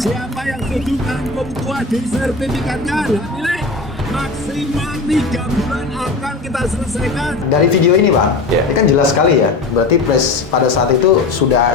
Siapa yang setuju kampung tua disertifikatkan? Nilai maksimal 3 bulan akan kita selesaikan. Dari video ini Bang, Ya. ini kan jelas sekali ya. Berarti pada saat itu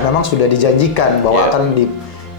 memang sudah dijanjikan bahwa Ya. akan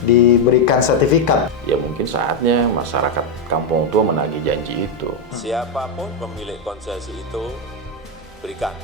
diberikan sertifikat. Ya mungkin saatnya masyarakat Kampung Tua menagih janji itu. Siapapun pemilik konsesi itu berikan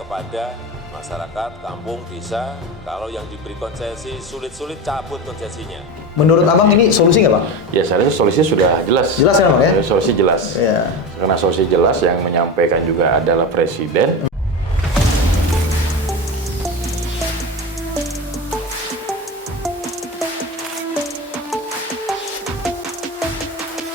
kepada masyarakat, kampung, desa. Kalau yang diberi konsesi sulit-sulit cabut konsesinya. Menurut Abang ini solusi nggak Bang? Ya saya rasa solusinya sudah jelas. Jelas ya Bang ya? Solusi jelas. Iya. Karena solusi jelas yang menyampaikan juga adalah Presiden.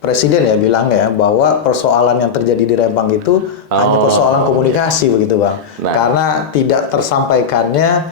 Presiden ya bilang ya bahwa persoalan yang terjadi di Rempang itu hanya persoalan komunikasi begitu Bang. Nah. Karena tidak tersampaikannya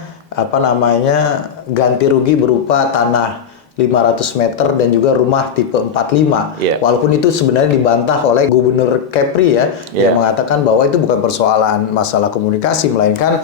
ganti rugi berupa tanah 500 meter dan juga rumah tipe 45. Yeah. Walaupun itu sebenarnya dibantah oleh Gubernur Kepri ya, Yeah. yang mengatakan bahwa itu bukan persoalan masalah komunikasi, melainkan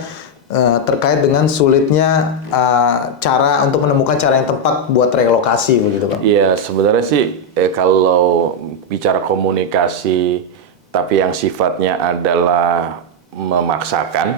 terkait dengan sulitnya cara untuk menemukan cara yang tepat buat relokasi begitu Bang. Iya sebenarnya sih kalau bicara komunikasi tapi yang sifatnya adalah memaksakan,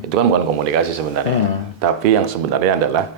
itu kan bukan komunikasi sebenarnya. Tapi yang sebenarnya adalah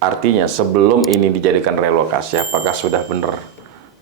artinya sebelum ini dijadikan relokasi, apakah sudah benar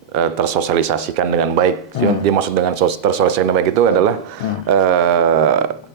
tersosialisasikan dengan baik? Yang dimaksud dengan tersosialisasikan dengan baik itu adalah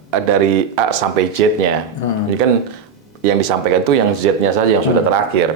dari A sampai Z-nya. Ini kan yang disampaikan itu yang Z-nya saja yang sudah terakhir.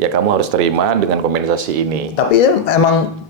Ya kamu harus terima dengan kompensasi ini. Tapi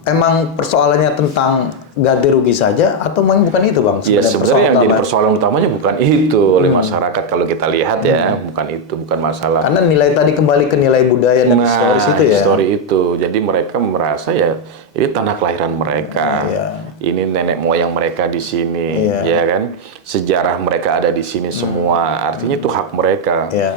emang persoalannya tentang ganti rugi saja atau memang bukan itu Bang? Ya sebenarnya yang jadi utama? persoalan utamanya bukan itu oleh masyarakat kalau kita lihat ya, bukan masalah. Karena nilai tadi kembali ke nilai budaya dan historis itu ya. Histori itu. Jadi mereka merasa ya ini tanah kelahiran mereka. Iya. Ini nenek moyang mereka di sini, Iya. ya kan? Sejarah mereka ada di sini semua. Artinya itu hak mereka. Iya.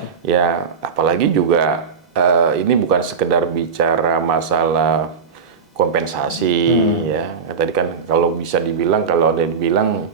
Ya, apalagi juga ini bukan sekedar bicara masalah kompensasi, ya. Tadi kan kalau bisa dibilang, kalau ada dibilang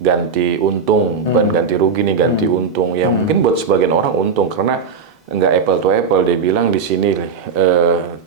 ganti untung, bukan ganti rugi nih, ganti untung. Ya mungkin buat sebagian orang untung karena nggak apple to apple. Dia bilang di sini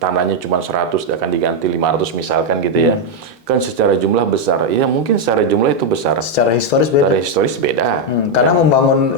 tanahnya cuma 100 akan diganti 500 misalkan gitu ya. Kan secara jumlah besar. Iya mungkin secara jumlah itu besar. Secara historis beda. Secara historis beda. Karena membangun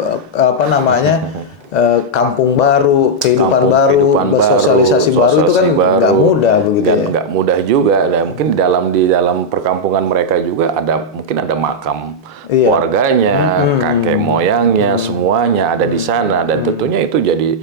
kampung baru, kehidupan baru, bersosialisasi baru itu kan nggak mudah begitu dan ya. nggak mudah juga. Dan mungkin di dalam perkampungan mereka juga mungkin ada makam warganya, kakek moyangnya, semuanya ada di sana. Dan tentunya itu jadi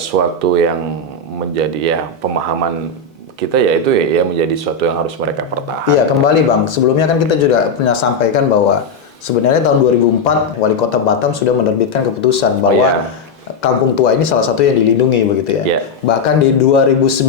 suatu yang menjadi ya pemahaman kita ya itu ya menjadi suatu yang harus mereka pertahankan. Iya, kembali Bang. Sebelumnya kan kita juga pernah sampaikan bahwa sebenarnya tahun 2004 Wali Kota Batam sudah menerbitkan keputusan bahwa Kampung Tua ini salah satu yang dilindungi begitu ya. Yeah. Bahkan di 2019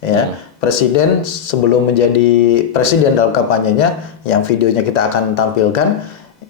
ya, Presiden sebelum menjadi presiden dalam kampanyenya yang videonya kita akan tampilkan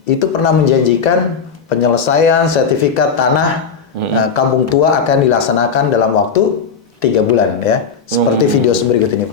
itu pernah menjanjikan penyelesaian sertifikat tanah Kampung Tua akan dilaksanakan dalam waktu 3 bulan ya. Seperti video berikut ini.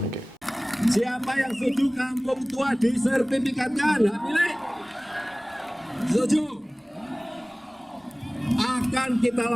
Siapa yang setuju kampung tua disertifikatkan? Nilai setuju. Akan kita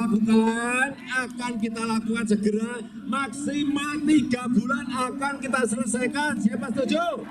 lakukan segera, maksimal 3 bulan akan kita selesaikan. Siapa setuju?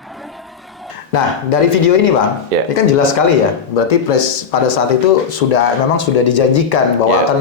Nah, dari video ini Bang, Yeah. ini kan jelas sekali ya. Berarti pada saat itu memang sudah dijanjikan bahwa Yeah. akan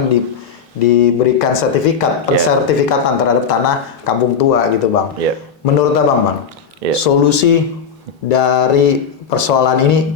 diberikan sertifikat, pensertifikatan terhadap tanah Kampung Tua gitu Bang. Yeah. Menurut Bang, Yeah. solusi dari persoalan ini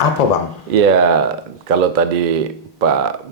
apa Bang? Ya, kalau tadi Pak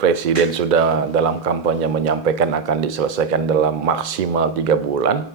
Presiden sudah dalam kampanye menyampaikan akan diselesaikan dalam maksimal 3 bulan,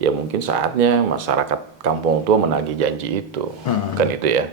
ya mungkin saatnya masyarakat Kampung Tua menagih janji itu, kan itu ya.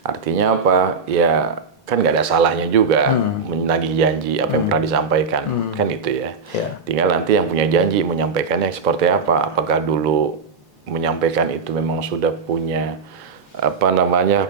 Artinya apa? Ya kan nggak ada salahnya juga menagih janji apa yang pernah disampaikan, kan itu ya. Yeah. Tinggal nanti yang punya janji menyampaikannya seperti apa? Apakah dulu menyampaikan itu memang sudah punya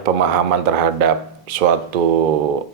pemahaman terhadap suatu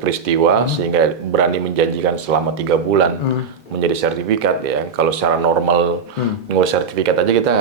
peristiwa sehingga berani menjanjikan selama 3 bulan menjadi sertifikat ya. Kalau secara normal ngurus sertifikat aja kita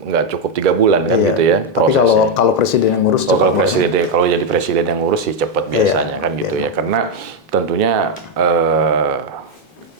nggak cukup 3 bulan kan Iya. gitu ya. Tapi kalau presiden yang ngurus kalau cepat. kalau jadi presiden yang ngurus sih cepat biasanya kan gitu ya. Karena tentunya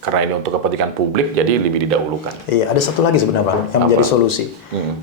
karena ini untuk kepentingan publik jadi lebih didahulukan. Iya, ada satu lagi sebenarnya Bang yang menjadi solusi.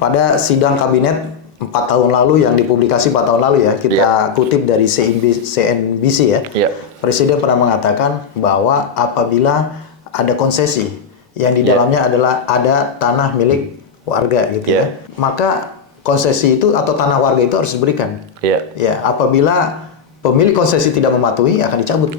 Pada sidang kabinet 4 tahun lalu yang dipublikasi 4 tahun lalu ya, kita kutip dari CNBC ya. Iya. Presiden pernah mengatakan bahwa apabila ada konsesi yang di dalamnya adalah ada tanah milik warga gitu ya, maka konsesi itu atau tanah warga itu harus diberikan. Iya. Ya, apabila pemilik konsesi tidak mematuhi akan dicabut.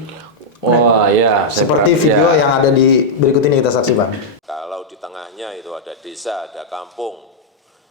Wah, ya. Seperti video yang ada di berikut ini kita saksi Bang. Kalau di tengahnya itu ada desa, ada kampung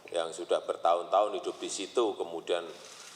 yang sudah bertahun-tahun hidup di situ, kemudian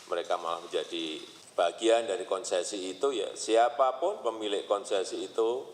mereka malah menjadi bagian dari konsesi itu, ya siapapun pemilik konsesi itu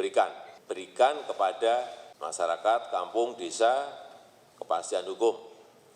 berikan kepada masyarakat, kampung, desa, kepastian hukum.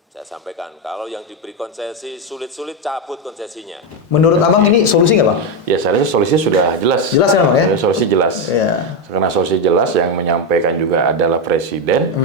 Saya sampaikan, kalau yang diberi konsesi sulit-sulit cabut konsesinya. Menurut Abang ini solusi nggak Bang? Ya, saya rasa solusinya sudah jelas. Jelas ya Bang ya? Solusi jelas. Iya. Karena solusi jelas yang menyampaikan juga adalah presiden.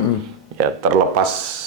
Ya, terlepas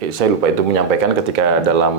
saya lupa itu menyampaikan ketika dalam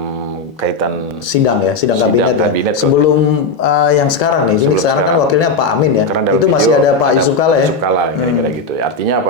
kaitan Sidang kabinet. kabinet. Sebelum yang sekarang nih, ini sekarang kan wakilnya Pak Amin ya. Itu masih ada Pak Yusuf Kalla ya. Yusuf Kalla kira-kira gitu. Artinya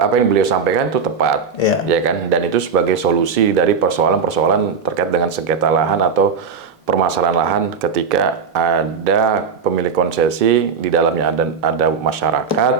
apa yang beliau sampaikan itu tepat, ya kan? Dan itu sebagai solusi dari persoalan-persoalan terkait dengan sengketa lahan atau permasalahan lahan ketika ada pemilik konsesi di dalamnya ada masyarakat,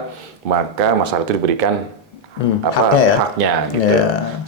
maka masyarakat itu diberikan haknya gitu.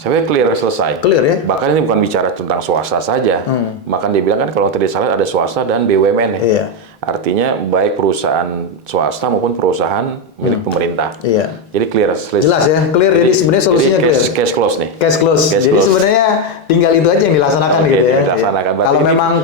Saya clear selesai. Clear ya. Bahkan ini bukan bicara tentang swasta saja. Bahkan dia bilang kan kalau tidak salah ada swasta dan BUMN ya. Iya. Artinya baik perusahaan swasta maupun perusahaan milik pemerintah. Iya. Jadi clear. Jelas ya, clear. Jadi sebenarnya solusinya clear. Cash close nih. Cash close. Jadi sebenarnya tinggal itu aja yang dilaksanakan gitu ya. Dilaksanakan.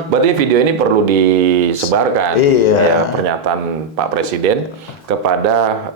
Berarti video ini perlu disebarkan. Ya, pernyataan Pak Presiden kepada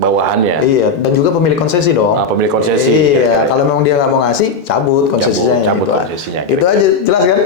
bawahannya. Iya. Dan juga pemilik konsesi dong. Pemilik konsesi. Iya. Kalau memang dia nggak mau ngasih, cabut konsesinya. Cabut konsesinya. Itu aja, jelas kan?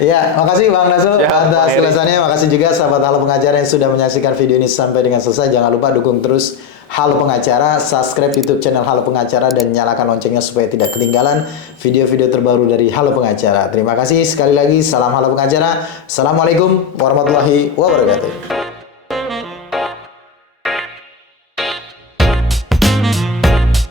Iya. Makasih Bang Nasul atas ulasannya. Makasih juga sahabat Halo Pengacara yang sudah menyaksikan video ini sampai dengan selesai. Jangan lupa dukung terus Halo Pengacara, subscribe YouTube channel Halo Pengacara dan nyalakan loncengnya supaya tidak ketinggalan video-video terbaru dari Halo Pengacara. Terima kasih sekali lagi. Salam Halo Pengacara. Assalamualaikum warahmatullahi wabarakatuh.